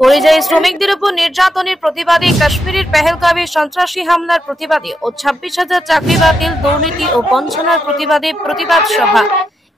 পরিযায়ী শ্রমিকদের উপর নির্যাতনের প্রতিবাদে কাশ্মীরের পেহেলগামে সন্ত্রাসী হামলার প্রতিবাদে ও 26,000 চাকরি বাতিল, দুর্নীতি ও বঞ্চনার প্রতিবাদে প্রতিবাদ সভা।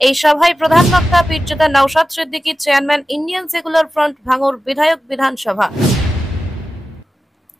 এই সভায় প্রধান বক্তা Pirzada Naushad Siddiqui, chairman Indian secular front ভাঙড় বিধায়ক বিধানসভা।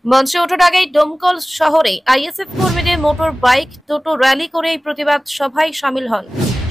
মঞ্চে ওঠার আগেই ডোমকল শহরে আইএসএফ কর্মীদের মোটর বাইক টোটো র্যালি করে এই প্রতিবাদ সভায় শামিল হন।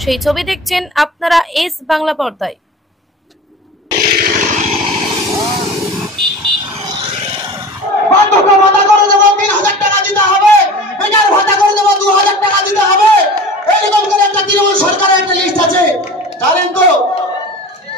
সেই ছবি দেখছেন আপনারা এস বাংলা পর্দায়।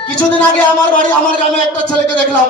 কিছুদিন আগে আমার গ্রামে একটা ছেলেকে দেখলাম।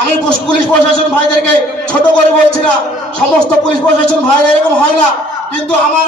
আমি পুলিশ প্রশাসন ভাইদেরকে ছোট করে বলছি না, সমস্ত পুলিশ প্রশাসন ভাইরা এরকম হয় না, কিন্তু আমার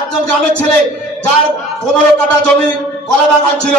একজন গ্রামের ছেলে যার 15 কাঠা জমি কলা বাগান ছিল,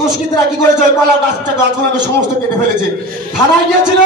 দুষ্কৃতীরা কি করেছে, ওই কলা গাছগুলোকে সমস্ত কেটে ফেলেছে। থানায় গিয়েছিল,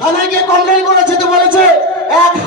থানায় গিয়ে কমপ্লেন করেছে, তো বলেছে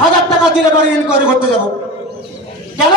1000 টাকা দিলে পরে ইনকোয়ারি করতে যাবো। কেন?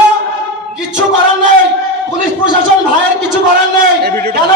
কিচ্ছু করার নেই, পুলিশ প্রশাসন ভাইয়ের কিছু করার নেই। কেন?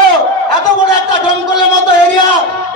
এত বড় একটা ডোমকলের মতো এরিয়া,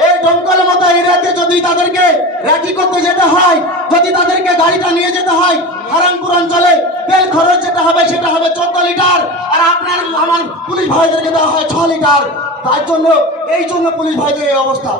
এই ডোমকলের মতো এরিয়াতে যদি তাদেরকে র্যাকি করতে যেতে হয়, যদি তাদেরকে গাড়িটা নিয়ে যেতে হয়, হারানপুর অঞ্চলে তেল খরচ যেটা হবে সেটা হবে 14 লিটার, আর আপনার আমার পুলিশ ভাইদেরকে দেওয়া হয় 6 লিটার। তার জন্য এই জন্য পুলিশ ভাইদের এই অবস্থা।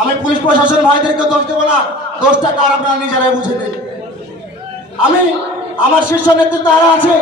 আমি পুলিশ প্রশাসন ভাইদেরকে দোষ দেবো না, দোষটা কার আপনারা নিজেরাই বুঝে নেই। আমি আমার শীর্ষ নেতৃত্ব আরো আছে।